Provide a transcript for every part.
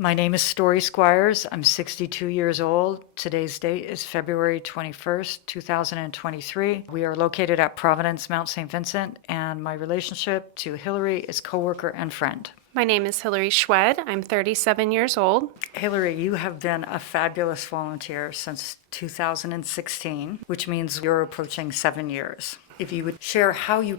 My name is Story Squires. I'm 62 years old. Today's date is February 21st, 2023. We are located at Providence, Mount St. Vincent, and my relationship to Hillary is coworker and friend. My name is Hillary Schwed. I'm 37 years old. Hillary, you have been a fabulous volunteer since 2016, which means you're approaching 7 years. If you would share how you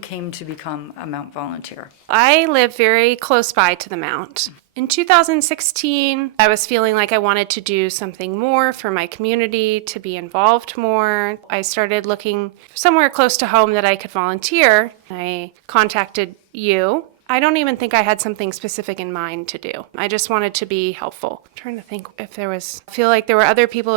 came to become a Mount volunteer. I live very close by to the Mount. In 2016, I was feeling like I wanted to do something more for my community, to be involved more. I started looking somewhere close to home that I could volunteer. I contacted you. I don't even think I had something specific in mind to do. I just wanted to be helpful. I'm trying to think if I feel like there were other people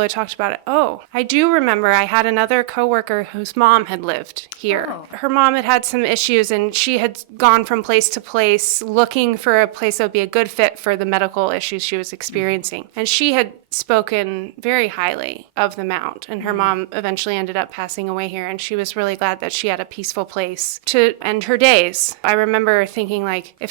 who talked about it. Oh, I do remember I had another coworker whose mom had lived here. Oh. Her mom had had some issues and she had gone from place to place looking for a place that would be a good fit for the medical issues she was experiencing. And she had spoken very highly of the Mount, and her mom eventually ended up passing away here, and she was really glad that she had a peaceful place to end her days. I remember thinking, like, if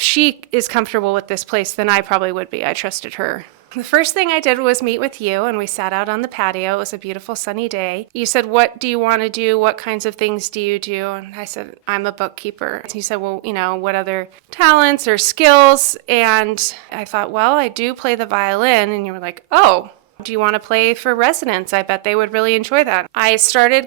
she is comfortable with this place, then I probably would be. I trusted her. The first thing I did was meet with you, and we sat out on the patio. It was a beautiful sunny day. You said, what do you want to do? What kinds of things do you do? And I said, I'm a bookkeeper. And you said, well, what other talents or skills? And I thought, well, I do play the violin. And you were like, oh, do you want to play for residents? I bet they would really enjoy that. I started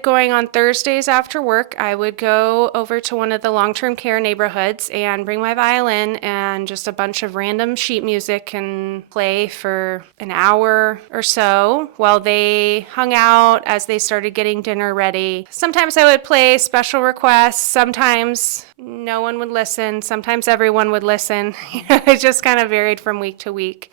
going on Thursdays after work. I would go over to one of the long-term care neighborhoods and bring my violin and just a bunch of random sheet music and play for an hour or so while they hung out as they started getting dinner ready. Sometimes I would play special requests. Sometimes no one would listen. Sometimes everyone would listen. It just kind of varied from week to week.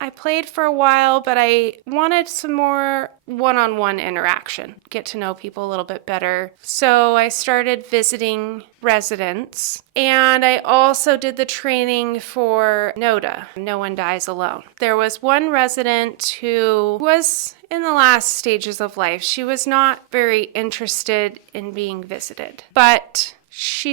I played for a while, but I wanted some more one-on-one interaction, get to know people a little bit better. So I started visiting residents, and I also did the training for NODA, No One Dies Alone. There was one resident who was in the last stages of life. She was not very interested in being visited, but she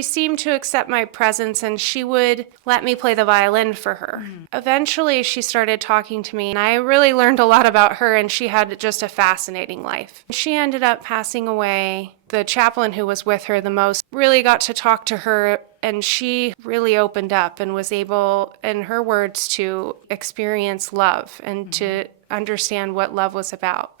seemed to accept my presence and she would let me play the violin for her. Eventually, she started talking to me and I really learned a lot about her, and she had just a fascinating life. She ended up passing away. The chaplain who was with her the most really got to talk to her, and she really opened up and was able, in her words, to experience love and to understand what love was about.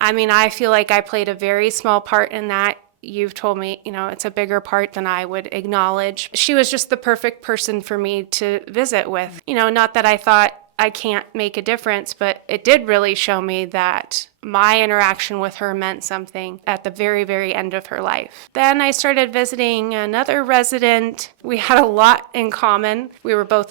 I mean, I feel like I played a very small part in that. You've told me, it's a bigger part than I would acknowledge. She was just the perfect person for me to visit with. Not that I thought I can't make a difference, but it did really show me that my interaction with her meant something at the very, very end of her life. Then I started visiting another resident. We had a lot in common. We were both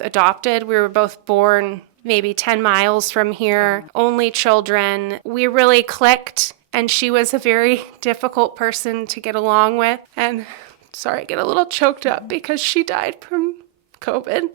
adopted. We were both born maybe 10 miles from here, only children. We really clicked. And she was a very difficult person to get along with. And sorry, I get a little choked up because she died from COVID.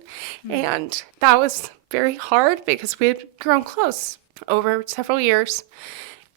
And that was very hard because we had grown close over several years.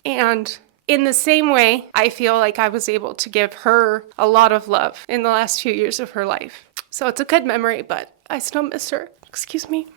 And in the same way, I feel like I was able to give her a lot of love in the last few years of her life. So it's a good memory, but I still miss her. Excuse me.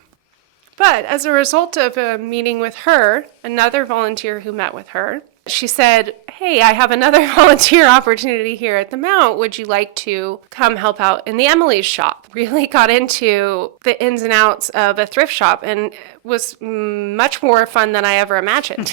But as a result of a meeting with her, another volunteer who met with her, she said, hey, I have another volunteer opportunity here at the Mount. Would you like to come help out in the Emily's shop? Really got into the ins and outs of a thrift shop and was much more fun than I ever imagined.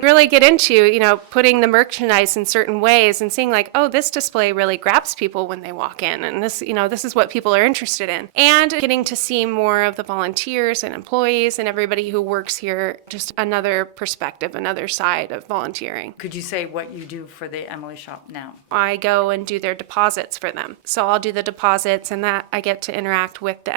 Really get into, putting the merchandise in certain ways and seeing like, oh, this display really grabs people when they walk in. And this, this is what people are interested in. And getting to see more of the volunteers and employees and everybody who works here, just another perspective, another side of volunteering. Could you say what you do for the Emily shop now? I go and do their deposits for them. So I'll do the deposits, and that I get to interact with the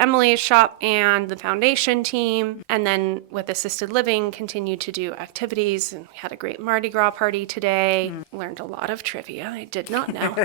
Emily shop and the foundation team. And then with assisted living, continue to do activities. And we had a great Mardi Gras party today. Learned a lot of trivia I did not know.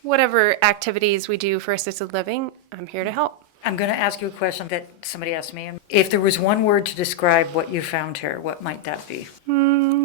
Whatever activities we do for assisted living, I'm here to help. I'm going to ask you a question that somebody asked me. If there was one word to describe what you found here, what might that be?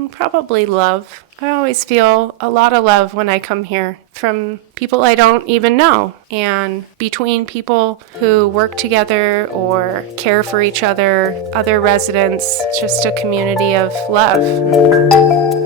Probably love. I always feel a lot of love when I come here from people I don't even know, and between people who work together or care for each other, other residents, just a community of love.